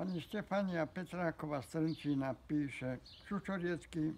Pani Štefania Petráková z Trenčína píše, čučoriecky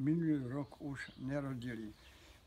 minulý rok už nerodili.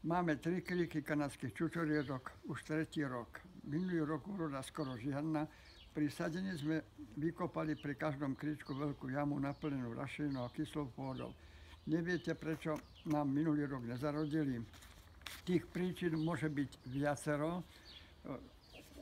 Máme 3 kríky kanadských čučoriedok už 3. rok. Minulý rok úroda skoro žiadna. Pri sadení sme vykopali pri každom kríčku veľkú jamu naplnenú rašelinou a kyslou pôdou. Neviete, prečo nám minulý rok nezarodili? Tých príčin môže byť viacero.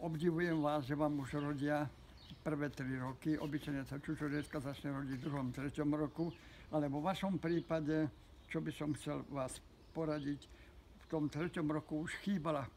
Obdivujem vás, že vám už rodia prvé 3 roky. Obyčajne sa čučorieska začne rodiť v 2., 3. roku. Ale vo vašom prípade, čo by som chcel vás poradiť, v tom 3. roku už chýbala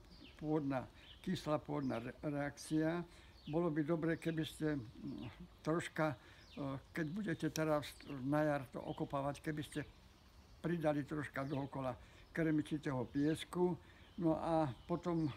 kyslá pôdna reakcia. Bolo by dobre, keby ste troška, keď budete teraz na jar to okopávať, keby ste pridali troška dookola kremičitého piesku. No a potom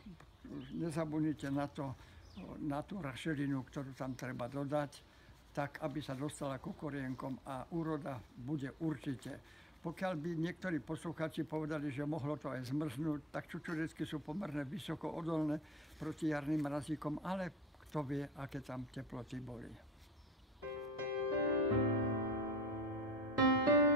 nezabudnite na tú rašelinu, ktorú tam treba dodať, tak, aby sa dostala ku korienkom a úroda bude určite. Pokiaľ by niektorí poslucháči povedali, že mohlo to aj zmrznúť, tak čučoriecky sú pomerne vysoko odolné proti jarným mrazíkom, ale kto vie, aké tam teploty boli.